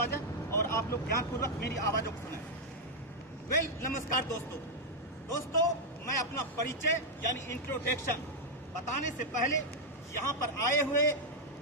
आवाज़ है और आप लोग ध्यानपूर्वक मेरी आवाज़ों को सुनें। नमस्कार दोस्तों, मैं अपना परिचय यानी इंट्रोडक्शन बताने से पहले यहाँ पर आए हुए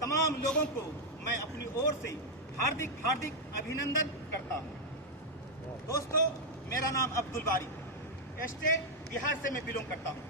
तमाम लोगों को मैं अपनी ओर से हार्दिक अभिनंदन करता हूँ। दोस्तों, मेरा नाम अब्दुल बारी, स्टेट बिहार से मैं बिलोंग करता हूँ।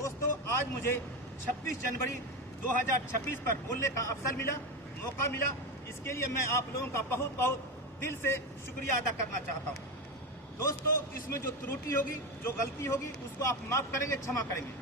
दोस्तों, आज मुझे 26 जनवरी 2026 पर बोलने का अवसर मिला, मौका मिला। इसके लिए मैं आप लोगों का बहुत दिल से शुक्रिया अदा करना चाहता हूँ। दोस्तों, इसमें जो त्रुटि होगी, जो गलती होगी, उसको आप माफ़ करेंगे, क्षमा करेंगे।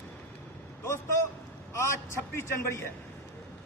दोस्तों, आज 26 जनवरी है,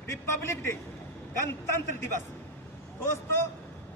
रिपब्लिक डे, गणतंत्र दिवस। दोस्तों,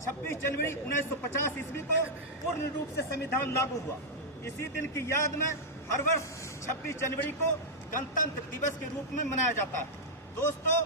26 जनवरी 1950 ईस्वी को पूर्ण रूप से संविधान लागू हुआ। इसी दिन की याद में हर वर्ष 26 जनवरी को गणतंत्र दिवस के रूप में मनाया जाता है। दोस्तों,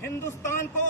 हिंदुस्तान को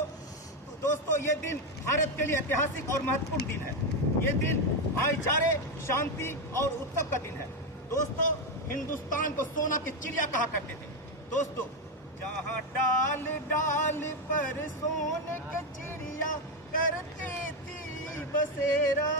ये दिन भारत के लिए ऐतिहासिक और महत्वपूर्ण दिन है। ये दिन भाईचारे, शांति और उत्सव का दिन है। दोस्तों, हिंदुस्तान को सोना की चिड़िया कहा करते थे। दोस्तों, जहाँ डाल डाल पर सोने की चिड़िया करती थी बसेरा,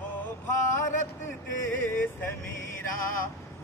वो भारत देश है मेरा,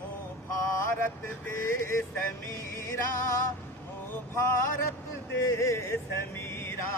वो भारत देश है मेरा, वो भारत देश है मेरा।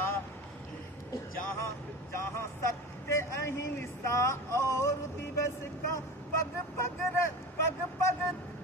जहाँ सत्य अहिंसा और दिवस का पग पग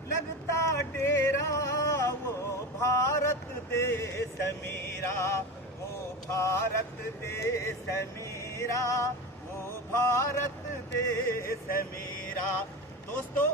लगता डेरा, वो भारत देश है मेरा, वो भारत देश है मेरा, वो भारत देश है मेरा। दोस्तों,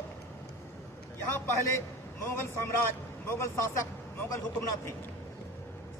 यहाँ पहले मुगल साम्राज्य, मुगल शासक, मुगल हुक्मरान थे।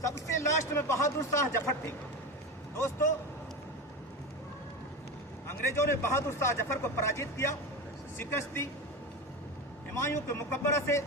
सबसे लास्ट में बहादुर शाह जफर थे। दोस्तों, अंग्रेजों ने बहादुर शाह जफर को पराजित किया, शिकस्त दी। हुमायूं के मुकबरा से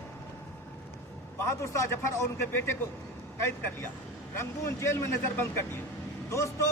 बहादुर शाह जफर और उनके बेटे को कैद कर लिया, रंगून जेल में नजरबंद कर दिए। दोस्तों,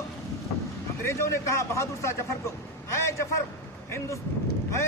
अंग्रेजों ने कहा बहादुर शाह जफर को, ऐ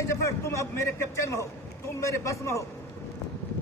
जफर, तुम अब मेरे कैप्चर में हो, तुम मेरे बस में हो,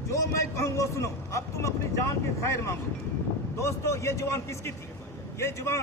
जो मैं कहूँ वो सुनो, अब तुम अपनी जान की खैर मांगो। दोस्तों, ये जुबान किसकी थी? ये जुबान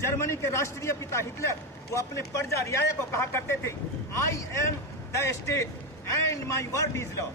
जर्मनी के राष्ट्रीय पिता हिटलर, वो अपने प्रजा रियाया को कहा करते थे, I am the state and my word is law.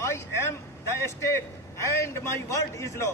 I am the state and my word is law.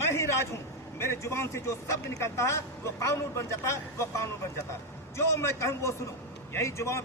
मैं ही राज हूँ, मेरे जुबान से जो शब्द निकलता है वो कानून बन जाता है, वो कानून बन जाता है। जो मैं कहूँ वो सुनो। यही जुबान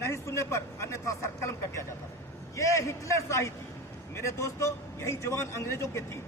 नहीं सुनने पर अन्यथा सर कलम कर दिया जाता है। ये हिटलर शाही थी। मेरे दोस्तों, यही जुबान अंग्रेजों की थी।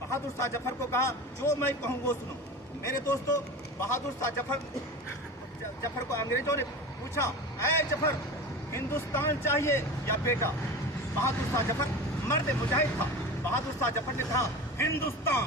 बहादुर शाह जफर को कहा, जो मैं कहूँ वो सुनो। मेरे दोस्तों, बहादुर शाह जफर को अंग्रेजों ने पूछा, ऐ जफर, हिंदुस्तान चाहिए या बेटा? बहादुर शाह जफर मर्द मुजाहिद था। बहादुर शाह जफर ने कहा, हिंदुस्तान।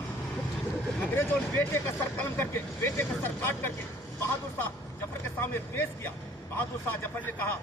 अंग्रेजों ने बेटे का सर कलम करके, बेटे का सर काट करके बहादुर शाह जफर के सामने पेश किया। बहादुर शाह जफर ने कहा,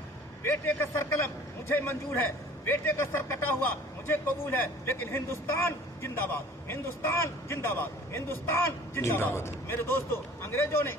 बेटे का सर कलम मुझे मंजूर है, बेटे का सर कटा हुआ मुझे कबूल है, लेकिन हिंदुस्तान जिंदाबाद, हिंदुस्तान जिंदाबाद, हिंदुस्तान जिंदाबाद। मेरे दोस्तों, अंग्रेजों ने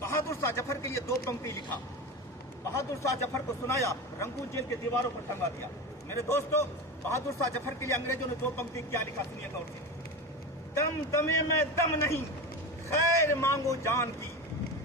बहादुर शाह जफर के लिए 2 पंक्ति लिखा, बहादुर शाह जफर को सुनाया, रंगून जेल के दीवारों पर टंगा दिया। मेरे दोस्तों, बहादुर शाह जफर के लिए अंग्रेजों ने 2 पंक्ति क्या लिखा, सुनिए गौर से। दम दमे में दम नहीं, खैर मांगो जान की,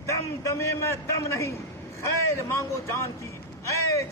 दम दमे में दम नहीं, खैर मांगो जान की। ऐ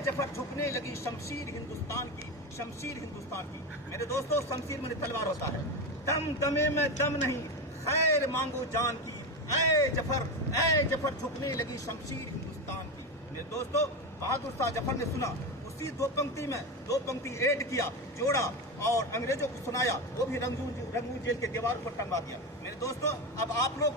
जफर, झुकने लगी शमशीर हिंदुस्तान की, शमशीर हिंदुस्तान की। मेरे दोस्तों, शमशीर में तलवार होता है। दम दमे में दम नहीं, खैर मांगो जान की। ऐ जफर, झुकने लगी शमशीर हिंदुस्तान की। मेरे दोस्तों, बहादुर शाह जफर ने सुना, उसी 2 पंक्ति में 2 पंक्ति ऐड किया, जोड़ा और अंग्रेजों को सुनाया, वो भी रंगून जेल के दीवार पर टंगा दिया। मेरे दोस्तों, अब आप लोग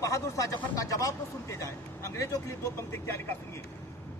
बहादुर शाह जफर का जवाब तो सुनते जाएं। अंग्रेजों के लिए 2 पंक्ति क्या लिखा, सुनिए।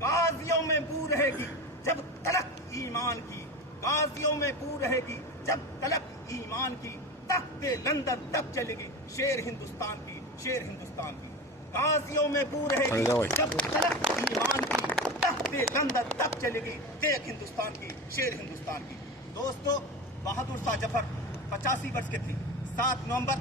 गाजियों में बू रहेगी जब तलक ईमान की, गाजियों में बू रहेगी जब तलक ईमान की, तख्ते लंदन तक चलेगी शेर हिंदुस्तान की, शेर हिंदुस्तान की। गाजियों में बू रहेगी जब तलक ईमान की, तख्ते लंदन तक चलेगी देख हिंदुस्तान की, शेर हिंदुस्तान की। दोस्तों, बहादुर शाह जफर 85 वर्ष के थे। 7 नवंबर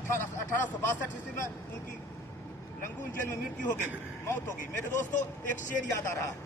1862 ईस्वी में उनकी रंगून जेल में मृत्यु हो गई, मौत हो गई। मेरे दोस्तों, एक शेर याद आ रहा है।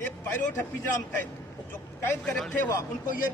एक पायलट है पिंजरा में कैद, जो कैद कर रखे हुआ, उनको ये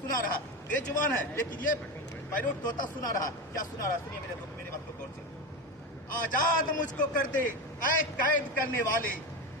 सुना रहा, बेजुबान है लेकिन ये पायलट तोता सुना रहा। क्या सुना रहा, सुनिए मेरे बात को गौर से। आजाद मुझको कर दे ऐ कैद करने वाले,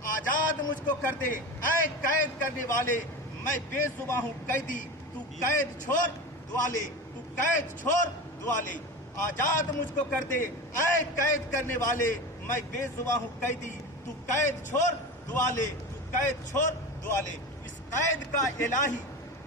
आजाद मुझको कर दे ऐ कैद करने वाले, मैं बेजुबां हूँ कैदी, तू कैद छोड़ दुआ ले, तू कैद छोड़ दुआ ले। आजाद मुझको कर दे ऐ कैद करने वाले, मैं बेजुबां हूँ कैदी, तू कैद छोड़ दुआ ले, तू कैद छोड़ दुआ ले। इस कैद का इलाही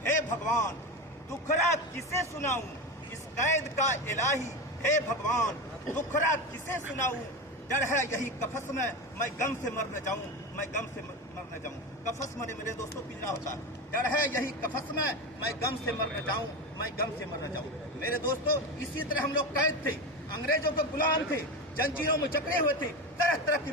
हे भगवान दुखड़ा किसे सुनाऊं, इस कैद का इलाही हे भगवान दुखड़ा किसे सुनाऊं। डर है यही कफस में मैं गम से मर न जाऊं, मैं गम से मर न जाऊं। कफस में मेरे दोस्तों पिंजरा होता है। डर है यही कफस में मैं गम से मर न जाऊं, मैं गम से मर न जाऊं। मेरे दोस्तों इसी तरह हम लोग कैद थे, अंग्रेजों के गुलाम थे, जंजीरों में जकड़े हुए थे, तरह तरह की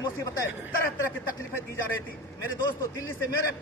मुसीबतें, तरह तरह की तकलीफें दी जा रही थी। मेरे दोस्तों दिल्ली से मेरठ,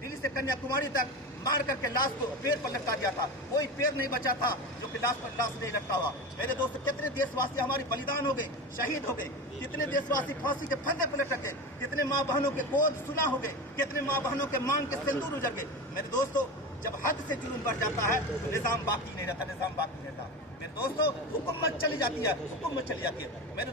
दिल्ली से कन्याकुमारी तक मार करके लाश को पेड़ पर लटका दिया था। कोई पेड़ नहीं बचा था जो कि लाश नहीं लटका हुआ। मेरे दोस्तों कितने देशवासी हमारे बलिदान हो गए, शहीद हो गए, कितने देशवासी फांसी के फंदे पर लटक गए, कितने माँ बहनों के गोद सुना हो गए, कितने माँ बहनों के मांग के सिंदूर उजड़ गए। मेरे दोस्तों जब हद से जुल्म बढ़ जाता है तो निजाम बाकी नहीं रहता, निजाम बाकी नहीं रहता। मेरे दोस्तों हुकूमत चली जाती है, हुकूमत चली जाती है। मेरे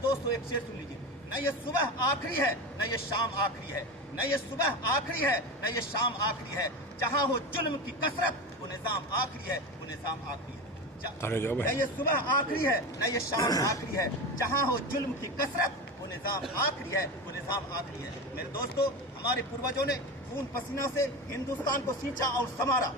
दोस्तों एक शेर सुन लीजिए, न ये सुबह आखिरी है न ये शाम आखिरी है, न ये सुबह आखिरी है न ये शाम आखिरी है, जहाँ हो जुल्म की कसरत वो निजाम आखिरी है, वो निजाम आखिरी है। न ये सुबह आखिरी है न ये शाम आखिरी है, जहाँ हो जुल्म की कसरत वो निजाम आखिरी है, वो निजाम आखिरी है। मेरे दोस्तों हमारे पूर्वजों ने खून पसीना से हिंदुस्तान को सींचा और संवारा,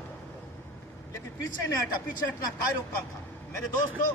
लेकिन पीछे नहीं हटा, पीछे हटना कायरों का काम था। मेरे दोस्तों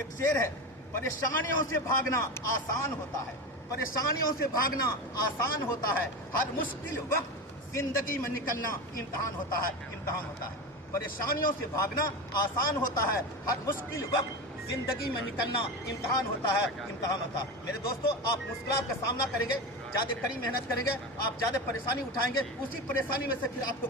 एक शेर है, परेशानियों से भागना आसान होता है, परेशानियों से भागना आसान होता है, हर मुश्किल वक्त जिंदगी में निकलना इम्तिहान होता है, इम्तिहान होता है। परेशानियों से भागना आसान होता है, हर मुश्किल वक्त जिंदगी में निकलना इम्तिहान होता है, इम्तिहान होता है। मेरे दोस्तों आप मुश्किलात का सामना करेंगे, ज्यादा कड़ी मेहनत करेंगे, आप ज्यादा परेशानी उठाएंगे, उसी परेशानी में से फिर आपको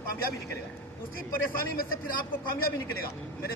कामयाबी निकलेगा, उसी परेशानी में से फिर आपको कामयाबी निकलेगा। मेरे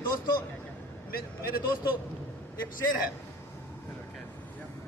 दोस्तों एक शेर है,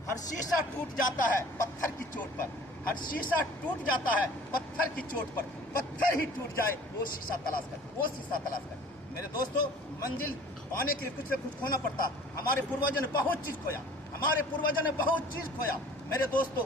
हर शीशा टूट जाता है पत्थर की चोट पर, हर शीशा टूट जाता है पत्थर की चोट पर, पत्थर ही टूट जाए वो शीशा तलाश कर, वो शीशा तलाश कर। मेरे दोस्तों मंजिल पाने के लिए कुछ न कुछ खोना पड़ता। हमारे पूर्वजों ने बहुत चीज खोया, हमारे पूर्वजों ने बहुत चीज खोया। मेरे दोस्तों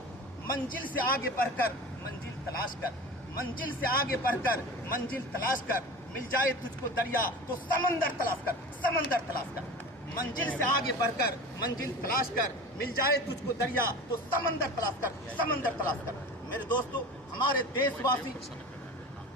मंजिल से आगे बढ़कर मंजिल तलाश कर, मंजिल से आगे बढ़कर मंजिल तलाश कर, मिल जाए तुझको दरिया तो समंदर तलाश कर, समंदर तलाश कर। मंजिल से आगे बढ़कर मंजिल तलाश कर, मिल जाए तुझको दरिया तो समंदर तलाश कर, समंदर तलाश कर। मेरे दोस्तों हमारे देशवासी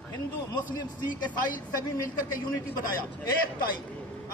हिंदू मुस्लिम सिख ईसाई सभी मिलकर के यूनिटी बनाया, एक टाई,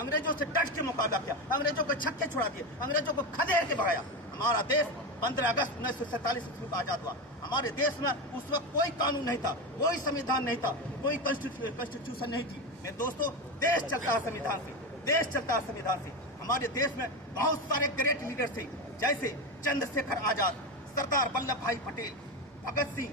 अंग्रेजों से डट के मुकाबला किया, अंग्रेजों को छक्के छुड़ा दिए, अंग्रेजों को खदेड़ के भगाया। हमारा देश 15 अगस्त 1947 ईस्वी को आजाद हुआ। हमारे देश में उस वक्त कोई कानून नहीं था, कोई संविधान नहीं था, कोई कॉन्स्टिट्यूशन नहीं थी। मेरे दोस्तों देश चलता है संविधान से, देश चलता है संविधान से। हमारे देश में बहुत सारे ग्रेट लीडर थे, जैसे चंद्रशेखर आजाद, सरदार वल्लभ भाई पटेल, भगत सिंह,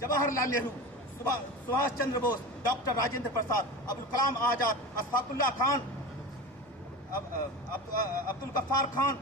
जवाहरलाल नेहरू, सुभाष चंद्र बोस, डॉक्टर राजेंद्र प्रसाद, अब्दुल कलाम आजाद, अशफाकुल्लाह खान, अब्दुल गफ्फार खान,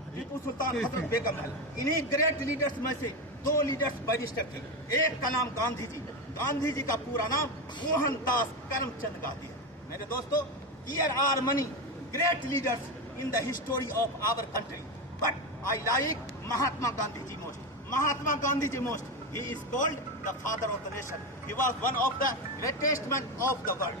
टीपू सुल्तान, हजरत बेगम। इन्हीं ग्रेट लीडर्स में से 2 लीडर्स बैरिस्टर थे। एक का नाम गांधी जी, गांधी जी का पूरा नाम मोहनदास करमचंद गांधी है। मेरे दोस्तों here are many great leaders in the history of our country, but I like Mahatma Gandhi ji most. Mahatma Gandhi ji most. He is called the father of the nation. He was one of the greatest men of the world.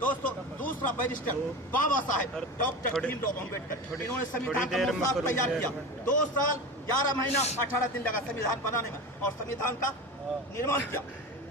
दोस्तों दूसरा barrister Baba Saheb doctor Bhimrao Ambedkar, इन्होंने संविधान का मसौदा तैयार किया। 2 साल 11 महीना 18 दिन लगा संविधान बनाने में और संविधान का निर्माण किया।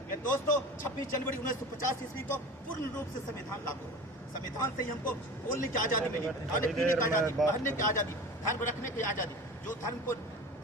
ये दोस्तों 26 जनवरी 1950 ईस्वी को पूर्ण रूप से संविधान लागू हुआ। संविधान से ही हमको बोलने की आजादी मिली, खाने पीने की आजादी, पहनने की आजादी, धर्म रखने की आजादी। जो धर्म को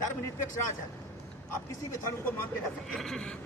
धर्मनिरपेक्ष राज है, आप किसी भी धर्म को मान के रह सकते हैं।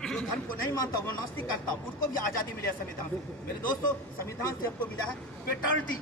जो धर्म को नहीं मानता वो नास्तिक करता, उनको भी आजादी मिली है संविधान से। मेरे दोस्तों संविधान से हमको मिला है fraternity,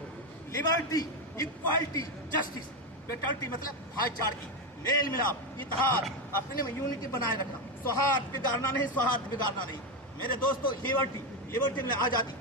liberty, equality, justice. Fraternity मतलब भाईचारगी, मेल मिलाप, इत्तेहाद, अपने में यूनिटी बनाए रखना, सौहार्द बिगाड़ना नहीं, सौहार्द बिगाड़ना नहीं। मेरे दोस्तों लिबर्टी, लिबर्टी में आजादी,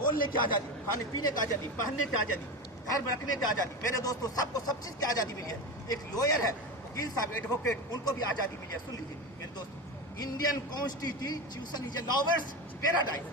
बोलने की आजादी, खाने पीने की आजादी, पहनने की आजादी, धर्म रखने की आजादी। मेरे दोस्तों सबको सब चीज की आजादी मिली है। एक लॉयर है वकील साहब, एडवोकेट, उनको भी आजादी मिली है। सुन लीजिए मेरे दोस्तों, Indian constitution is a lawyers paradise,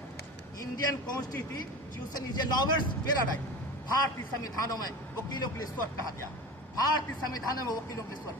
Indian constitution is a lawyers paradise. भारतीय संविधानों में वकीलों के लिए स्वर्ग कहा गया। भारतीय संविधान में वकीलों के लिए स्वर्ग।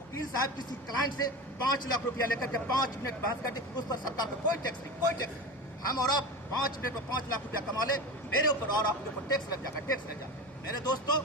वकील साहब किसी क्लाइंट से 5 लाख रुपया लेकर के 5 मिनट बहस करते, उस पर सरकार का कोई टैक्स नहीं, कोई टैक्स नहीं। हम और आप 5 मिनट में 5 लाख रुपया कमा ले, मेरे ऊपर और आपके ऊपर टैक्स लग जाएगा, टैक्स लग जाएगा। मेरे दोस्तों,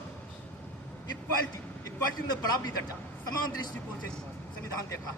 इक्वालिटी में बराबरी दर्जा, समान दृष्टिकोण से संविधान देखा,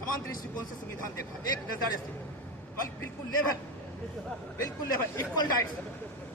समान दृष्टिकोण से संविधान देखा, एक नजरिए से, बिल्कुल level, equal rights,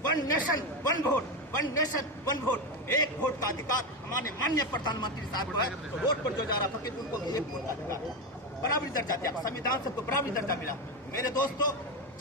one nation one vote, one nation one vote, एक वोट का अधिकार हमारे माननीय प्रधानमंत्री साहब को है। तो वोट पर जो जा रहा था कि उनको एक वोट का अधिकार है, बराबरी दर्जा दिया, संविधान सबको बराबरी दर्जा मिला। मेरे दोस्तों,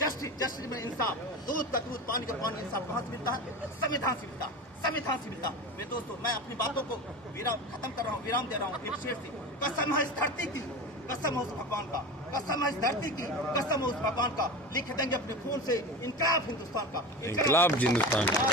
जस्टिस में इंसाफ, दूध का दूध, पानी का पानी, इंसाफ कहाँ से मिलता है? संविधान से मिलता, संविधान से मिलता। मेरे दोस्तों, मैं अपनी बातों को खत्म कर रहा हूँ, विराम दे रहा हूँ एक शेर से। कसम है इस धरती की, कसम है उस भगवान का, कसम है इस धरती की, कसम है उस भगवान का, लिख देंगे अपने खून से इनकलाब हिंदुस्तान का, इनकलाब हिंदुस्तान का।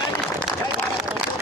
जय भारत।